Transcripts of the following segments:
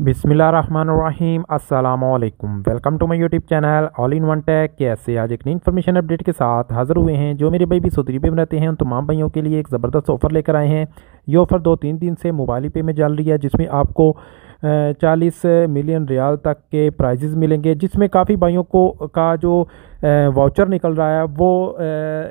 बिस्मिल्लाहिर्रहमानिर्रहीम अस्सलामुअलैकुम। Welcome to my YouTube channel all in one tech. कैसे आज एक नई इन्फॉर्मेशन अपडेट के साथ हाज़िर हुए हैं। जो मेरे भाई भी सऊदी अरब में रहते हैं उन तमाम भाइयों के लिए एक ज़बरदस्त ऑफ़र लेकर आए हैं। ये ऑफ़र 2-3 दिन से मोबाइल पे में चल रही है, जिसमें आपको 40 मिलियन रियाल तक के प्राइजेज़ मिलेंगे, जिसमें काफ़ी भाइयों को का जो वाउचर निकल रहा है वो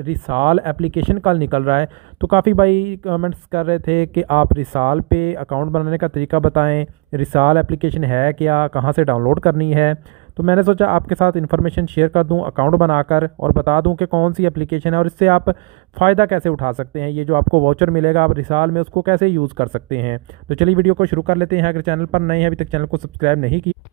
रिसाल एप्लीकेशन का निकल रहा है। तो काफ़ी भाई कमेंट्स कर रहे थे कि आप रिसाल पे अकाउंट बनाने का तरीका बताएं, रिसाल एप्लीकेशन है क्या, कहाँ से डाउनलोड करनी है। तो मैंने सोचा आपके साथ इन्फॉर्मेशन शेयर कर दूं अकाउंट बनाकर, और बता दूं कि कौन सी एप्लीकेशन है और इससे आप फ़ायदा कैसे उठा सकते हैं। ये जो आपको वाउचर मिलेगा आप रिसाल में उसको कैसे यूज़ कर सकते हैं। तो चलिए वीडियो को शुरू कर लेते हैं। अगर चैनल पर नए हैं, अभी तक चैनल को सब्सक्राइब नहीं किया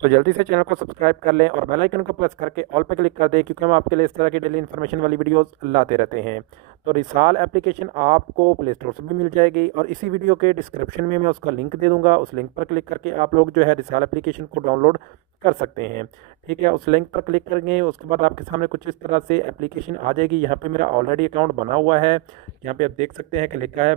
तो जल्दी से चैनल को सब्सक्राइब कर लें और बेल आइकन को प्रेस करके ऑल पर क्लिक कर दें, क्योंकि हम आपके लिए इस तरह की डेली इन्फॉर्मेशन वाली वीडियोस लाते रहते हैं। तो रिसाल एप्लीकेशन आपको प्ले स्टोर से भी मिल जाएगी और इसी वीडियो के डिस्क्रिप्शन में मैं उसका लिंक दे दूंगा। उस लिंक पर क्लिक करके आप लोग जो है रिसाल एप्लीकेशन को डाउनलोड कर सकते हैं। ठीक है, उस लिंक पर क्लिक करेंगे, उसके बाद आपके सामने कुछ इस तरह से एप्लीकेशन आ जाएगी। यहाँ पे मेरा ऑलरेडी अकाउंट बना हुआ है। यहाँ पे आप देख सकते हैं कि लिखा है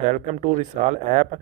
वेलकम टू रिसाल ऐप।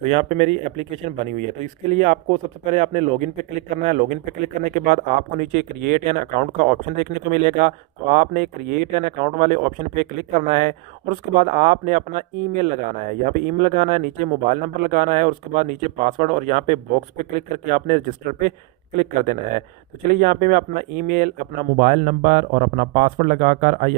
तो यहाँ पे मेरी एप्लीकेशन बनी हुई है। तो इसके लिए आपको सबसे पहले आपने लॉगिन पे क्लिक करना है। लॉगिन पे क्लिक करने के बाद आपको नीचे क्रिएट एन अकाउंट का ऑप्शन देखने को मिलेगा। तो आपने क्रिएट एन अकाउंट वाले ऑप्शन पे क्लिक करना है और उसके बाद आपने अपना ईमेल लगाना है। यहाँ पे ईमेल लगाना है, नीचे मोबाइल नंबर लगाना है और उसके बाद नीचे पासवर्ड, और यहाँ पे बॉक्स पे क्लिक करके आपने रजिस्टर पे क्लिक कर देना है। तो चलिए यहाँ पे मैं अपना ईमेल, अपना मोबाइल नंबर और अपना पासवर्ड लगाकर I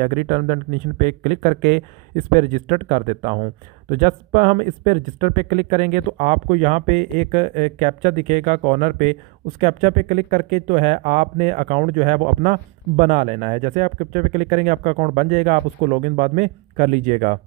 agree terms and condition पे क्लिक करके इस पर रजिस्टर्ड कर देता हूँ। तो जस्ट पर हम इस पर रजिस्टर पे क्लिक करेंगे तो आपको यहाँ पे एक कैप्चा दिखेगा कॉर्नर पे। उस कैप्चा पे क्लिक करके तो है आपने अकाउंट जो है वो अपना बना लेना है। जैसे आप कैप्चा पे क्लिक करेंगे आपका अकाउंट बन जाएगा, आप उसको लॉगिन बाद में कर लीजिएगा।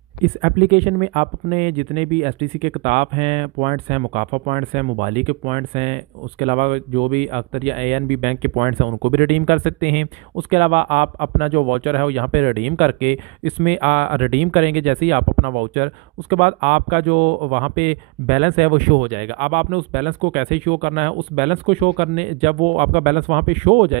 इस एप्लीकेशन में आप अपने जितने भी एसटीसी के किताब हैं, पॉइंट्स हैं, मुकाफा पॉइंट्स हैं, मोबाइली के पॉइंट्स हैं, उसके अलावा जो भी अख्तर या एएनबी बैंक के पॉइंट्स हैं उनको भी रिडीम कर सकते हैं। उसके अलावा आप अपना जो वाउचर है वो यहाँ पे रिडीम करके इसमें रिडीम करेंगे। जैसे ही आप अपना वाउचर, उसके बाद आपका जो वहाँ पे बैलेंस है वो शो हो जाएगा। अब आपने उस बैलेंस को कैसे शो करना है, उस बैलेंस को शो करने जब वो आपका बैलेंस वहाँ पर शो हो जाए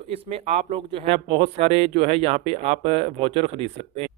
तो इसमें आप लोग जो है बहुत सारे जो है यहाँ पे आप वाउचर ख़रीद सकते हैं।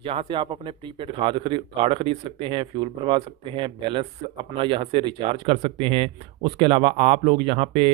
यहाँ से आप अपने प्रीपेड कार्ड खरीद सकते हैं, फ्यूल भरवा सकते हैं, बैलेंस अपना यहाँ से रिचार्ज कर सकते हैं। उसके अलावा आप लोग यहाँ पे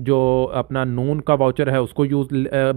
जो अपना नून का वाउचर है उसको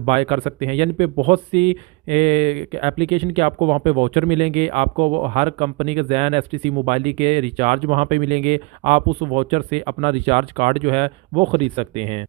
बाय कर सकते हैं। यानी पे बहुत सी एप्लीकेशन के आपको वहाँ पे वाउचर मिलेंगे। आपको हर कंपनी के जैन एसटीसी मोबाइली के रिचार्ज वहाँ पे मिलेंगे। आप उस वाउचर से अपना रिचार्ज कार्ड जो है वो ख़रीद सकते हैं।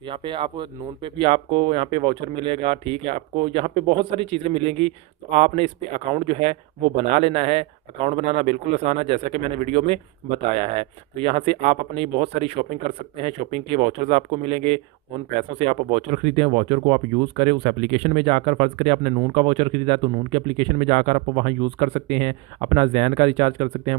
यहाँ पे आप नून पे भी आपको यहाँ पे वाउचर मिलेगा। ठीक है, आपको यहाँ पे बहुत सारी चीज़ें मिलेंगी। तो आपने इस पे अकाउंट जो है वो बना लेना है। अकाउंट बनाना बिल्कुल आसान है, जैसा कि मैंने वीडियो में बताया है। तो यहाँ से आप अपनी बहुत सारी शॉपिंग कर सकते हैं। शॉपिंग के वाउचर्स आपको मिलेंगे। उन पैसों से आप वाउचर खरीदें, वाउचर को आप यूज़ करें उस एप्लीकेशन में जाकर। फ़र्ज़ करें आपने नून का वाउचर खरीदा है तो नून के एप्लीकेशन में जाकर आप वहाँ यूज़ कर सकते हैं। अपना जैन का रिचार्ज कर सकते हैं,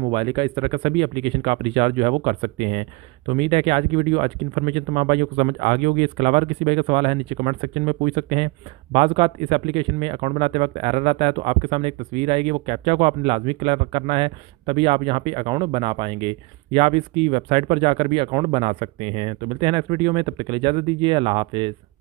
मोबाइल का, इस तरह का सभी एप्लीकेशन का आप रिचार्ज जो है वो कर सकते हैं। तो उम्मीद है कि आज की वीडियो, आज की इन्फॉर्मेशन तमाम भाइयों को समझ आ गई होगी। इसके अलावा किसी भाई का सवाल है नीचे कमेंट सेक्शन में पूछ सकते हैं। बाज़ औक़ात इस एप्लीकेशन में अकाउंट बनाते वक्त एरर आता है, तो आपके सामने एक तस्वीर आएगी, वो कैप्चा को आपने लाजमी क्लियर करना है, तभी आप यहाँ पे अकाउंट बना पाएंगे। या आप इसकी वेबसाइट पर जाकर भी अकाउंट बना सकते हैं। तो मिलते हैं नेक्स्ट वीडियो में, तब तक के लिए इजाज़त दीजिए। अल्लाह हाफ़िज़।